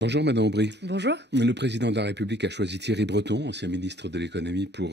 Bonjour Madame Aubry. Bonjour. Le président de la République a choisi Thierry Breton, ancien ministre de l'économie, pour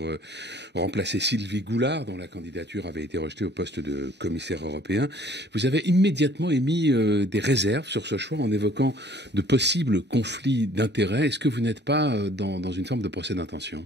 remplacer Sylvie Goulard, dont la candidature avait été rejetée au poste de commissaire européen. Vous avez immédiatement émis des réserves sur ce choix en évoquant de possibles conflits d'intérêts. Est-ce que vous n'êtes pas dans une forme de procès d'intention ?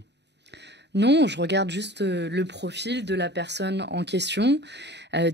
Non, je regarde juste le profil de la personne en question.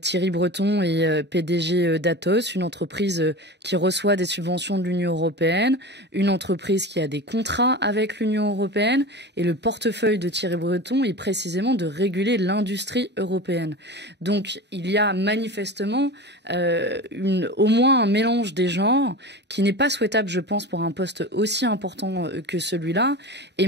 Thierry Breton est PDG d'Atos, une entreprise qui reçoit des subventions de l'Union européenne, une entreprise qui a des contrats avec l'Union européenne, et le portefeuille de Thierry Breton est précisément de réguler l'industrie européenne. Donc il y a manifestement au moins un mélange des genres qui n'est pas souhaitable, je pense, pour un poste aussi important que celui-là. Et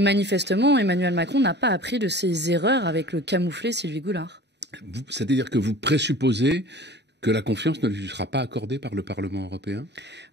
manifestement, Emmanuel Macron n'a pas appris de ses erreurs avec le camouflet Sylvie Goulard. C'est-à-dire que vous présupposez que la confiance ne lui sera pas accordée par le Parlement européen ?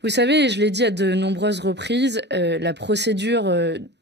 Vous savez, je l'ai dit à de nombreuses reprises, la procédure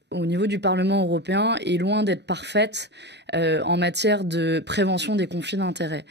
au niveau du Parlement européen est loin d'être parfaite en matière de prévention des conflits d'intérêts.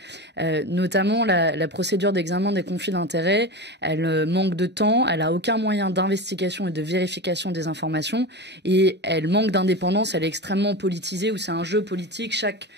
Notamment, la procédure d'examen des conflits d'intérêts, elle manque de temps, elle a aucun moyen d'investigation et de vérification des informations, et elle manque d'indépendance, elle est extrêmement politisée, où c'est un jeu politique, chaque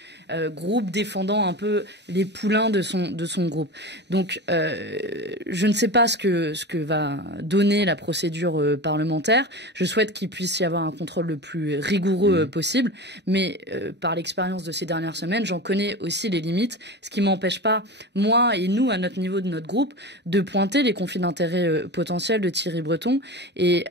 groupe défendant un peu les poulains de son groupe. Donc, je ne sais pas ce que va donner la procédure parlementaire. Je souhaite qu'il puisse y avoir un contrôle le plus rigoureux possible, mais par l'expérience de ces dernières semaines, j'en connais aussi les limites, ce qui m'empêche pas, moi et nous, à notre niveau de notre groupe, de pointer les conflits d'intérêts potentiels de Thierry Breton. Et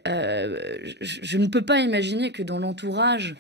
je ne peux pas imaginer que dans l'entourage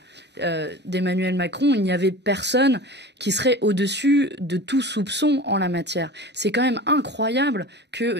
d'Emmanuel Macron, il n'y avait personne qui serait au-dessus de tout soupçon en la matière. C'est quand même incroyable que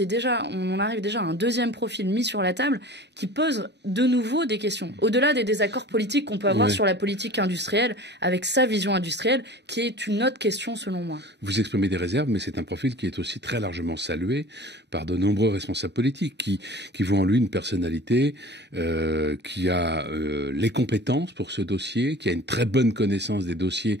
on en arrive déjà à un deuxième profil mis sur la table qui pose de nouveau des questions. Au-delà des désaccords politiques qu'on peut avoir sur la politique industrielle, avec sa vision industrielle, qui est une autre question selon moi. Vous exprimez des réserves, mais c'est un profil qui est aussi très largement salué par de nombreux responsables politiques qui voient en lui une personnalité qui a les compétences pour ce dossier, qui a une très bonne connaissance des dossiers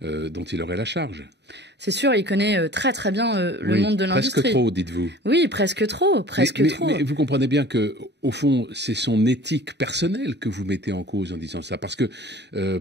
dont il aurait la charge. C'est sûr, il connaît très très bien le monde de l'industrie. Presque trop, dites-vous. Oui, presque trop, trop. Mais vous comprenez bien que, au fond, c'est son éthique personnelle que vous mettez en cause en disant ça, parce que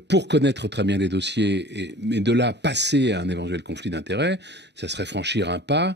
pour connaître très bien les dossiers, mais de là passer à un éventuel conflit d'intérêts, ça serait franchir un pas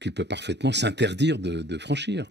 qu'il peut parfaitement s'interdire de franchir.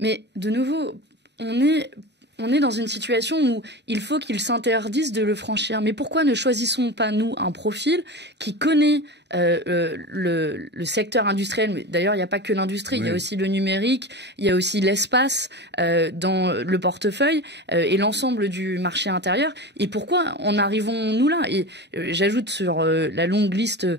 Mais de nouveau, on est dans une situation où il faut qu'ils s'interdisent de le franchir. Mais pourquoi ne choisissons pas, nous, un profil qui connaît le secteur industriel? Mais d'ailleurs, il n'y a pas que l'industrie, il y a aussi le numérique, il y a aussi l'espace dans le portefeuille et l'ensemble du marché intérieur. Et pourquoi en arrivons-nous là? Et j'ajoute sur la longue liste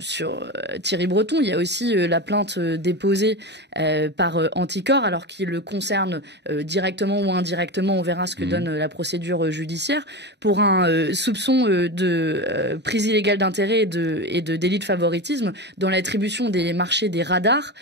sur Thierry Breton, il y a aussi la plainte déposée par Anticor, alors qu'il le concerne directement ou indirectement, on verra ce que donne la procédure judiciaire, pour un soupçon de prise illégale d'intérêt et de délit de favoritisme dans l'attribution des marchés des radars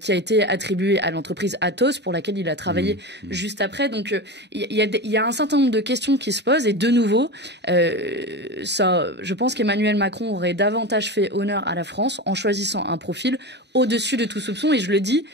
qui a été attribué à l'entreprise Atos, pour laquelle il a travaillé juste après. Donc il y a un certain nombre de questions qui se posent, et de nouveau, je pense qu'Emmanuel Macron aurait davantage fait honneur à la France en choisissant un profil au-dessus de tout soupçon, et je le dis,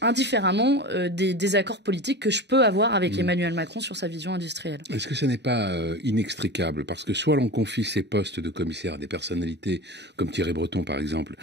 indifféremment des désaccords politiques que je peux avoir avec Emmanuel Macron sur sa vision industrielle. Est-ce que ce n'est pas inextricable? Parce que soit l'on confie ces postes de commissaire à des personnalités comme Thierry Breton, par exemple,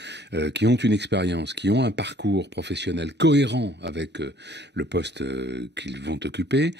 qui ont une expérience, qui ont un parcours professionnel cohérent avec le poste qu'ils vont occuper,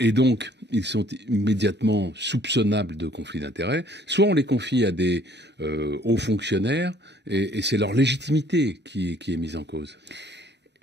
et donc ils sont immédiatement soupçonnables de conflit d'intérêts, soit on les confie à des hauts fonctionnaires, et c'est leur légitimité qui est mise en cause.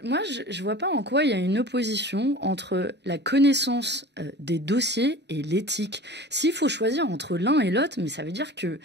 Moi, je vois pas en quoi il y a une opposition entre la connaissance des dossiers et l'éthique. S'il faut choisir entre l'un et l'autre, mais ça veut dire que,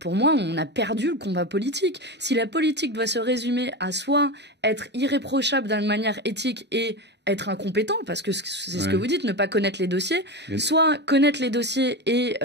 pour moi, on a perdu le combat politique. Si la politique doit se résumer à soit être irréprochable d'une manière éthique et être incompétent, parce que c'est ce que vous dites, ne pas connaître les dossiers, soit connaître les dossiers et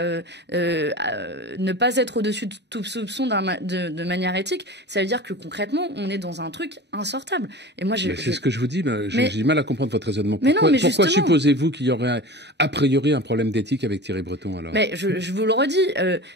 ne pas être au-dessus de tout soupçon de manière éthique, ça veut dire que concrètement, on est dans un truc insortable. Et moi, c'est ce que je vous dis, j'ai du mal à comprendre votre raisonnement. Pourquoi supposez-vous qu'il y aurait a priori un problème d'éthique avec Thierry Breton, alors? Mais je vous le redis,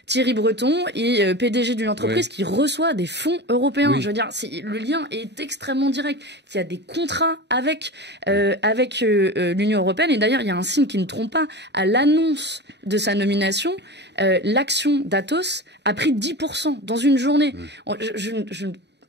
Thierry Breton est PDG d'une entreprise qui reçoit des fonds européens. Je veux dire, le lien est extrêmement extrêmement direct, qui a des contrats avec l'Union européenne. Et d'ailleurs, il y a un signe qui ne trompe pas. À l'annonce de sa nomination, l'action d'Atos a pris 10% dans une journée.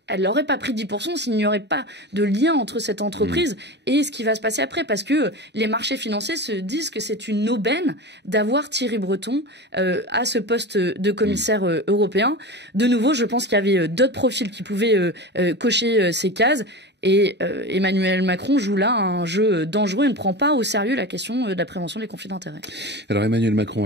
Elle n'aurait pas pris 10% s'il n'y aurait pas de lien entre cette entreprise et ce qui va se passer après. Parce que les marchés financiers se disent que c'est une aubaine d'avoir Thierry Breton à ce poste de commissaire européen. De nouveau, je pense qu'il y avait d'autres profils qui pouvaient cocher ces cases. Et Emmanuel Macron joue là un jeu dangereux et ne prend pas au sérieux la question de la prévention des conflits d'intérêts. Alors Emmanuel Macron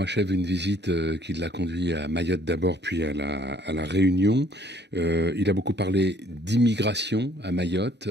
achève une visite qui l'a conduit à Mayotte d'abord, puis à la Réunion. Il a beaucoup parlé d'immigration à Mayotte.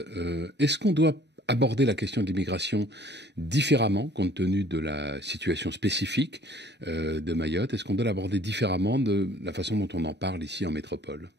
Est-ce qu'on doit aborder la question de l'immigration différemment, compte tenu de la situation spécifique de Mayotte? Est-ce qu'on doit l'aborder différemment de la façon dont on en parle ici en métropole?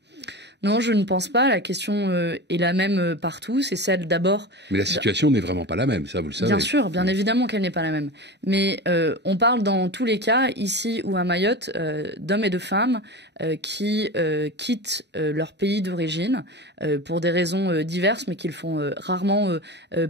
Non, je ne pense pas. La question est la même partout. C'est celle d'abord... Mais la situation n'est vraiment pas la même, ça vous le savez. Bien sûr, bien évidemment qu'elle n'est pas la même. Mais on parle dans tous les cas, ici ou à Mayotte, d'hommes et de femmes qui quittent leur pays d'origine pour des raisons diverses, mais qu'ils font rarement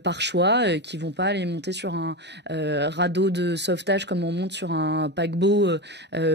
par choix, qui vont pas aller monter sur un radeau de sauvetage comme on monte sur un paquebot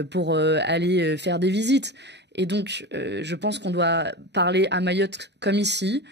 pour aller faire des visites. Et donc, je pense qu'on doit parler à Mayotte comme ici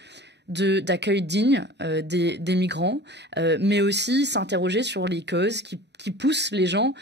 d'accueil digne des migrants, mais aussi s'interroger sur les causes qui poussent les gens,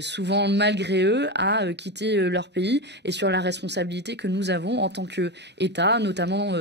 souvent malgré eux, à quitter leur pays, et sur la responsabilité que nous avons en tant qu'État, notamment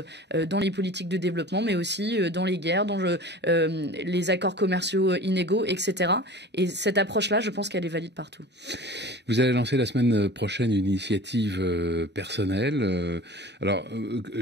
dans les politiques de développement, mais aussi dans les guerres, dans les accords commerciaux inégaux, etc. Et cette approche-là, je pense qu'elle est valide partout. Vous allez lancer la semaine prochaine une initiative personnelle. Alors,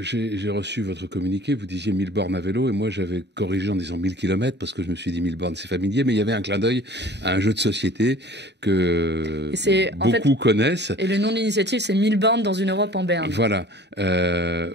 j'ai reçu votre communiqué, vous disiez 1000 bornes à vélo, et moi j'avais corrigé en disant 1000 kilomètres, parce que je me suis dit 1000 bornes c'est familier, mais il y avait un clin d'œil à un jeu de société que beaucoup connaissent. Et le nom de l'initiative, c'est 1000 bornes dans une Europe en berne. Voilà.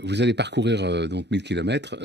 Vous allez parcourir donc 1000 kilomètres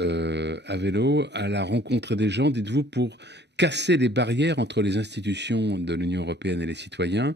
à vélo, à la rencontre des gens, dites-vous, pour casser les barrières entre les institutions de l'Union européenne et les citoyens.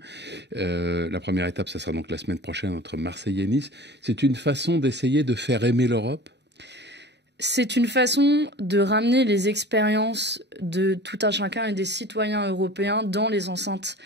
La première étape, ça sera donc la semaine prochaine entre Marseille et Nice. C'est une façon d'essayer de faire aimer l'Europe ? C'est une façon de ramener les expériences de tout un chacun et des citoyens européens dans les enceintes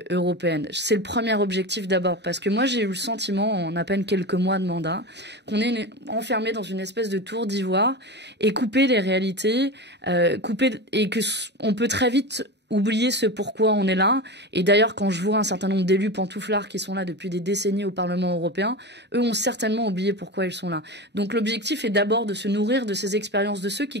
européennes. C'est le premier objectif d'abord, parce que moi j'ai eu le sentiment, en à peine quelques mois de mandat, qu'on est enfermé dans une espèce de tour d'ivoire et couper les réalités, et que on peut très vite oublier ce pourquoi on est là. Et d'ailleurs, quand je vois un certain nombre d'élus pantouflards qui sont là depuis des décennies au Parlement européen, eux ont certainement oublié pourquoi ils sont là. Donc l'objectif est d'abord de se nourrir de ces expériences de ceux qui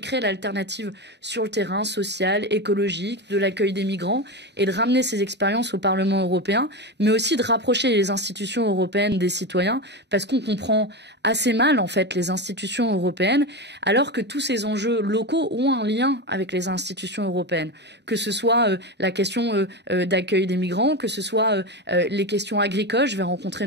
créent l'alternative sur le terrain social, écologique, de l'accueil des migrants, et de ramener ces expériences au Parlement européen, mais aussi de rapprocher les institutions européennes des citoyens, parce qu'on comprend assez mal, en fait, les institutions européennes, alors que tous ces enjeux locaux ont un lien avec les institutions européennes, que ce soit la question d'accueil des migrants, que ce soit les questions agricoles. Je vais rencontrer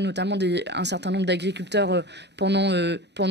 notamment un certain nombre d'agriculteurs pendant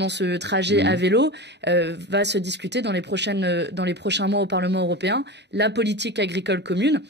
ce trajet à vélo. Va se discuter dans les prochains mois au Parlement européen la politique agricole commune.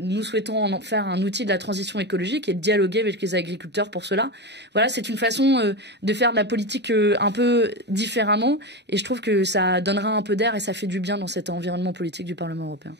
Nous souhaitons en faire un outil de la transition écologique et de dialoguer avec les agriculteurs pour cela. Voilà, c'est une façon de faire de la politique un peu différemment, et je trouve que ça donnera un peu d'air et ça fait du bien dans cet environnement politique du Parlement européen.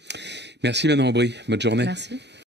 Merci Manon Aubry, bonne journée. Merci.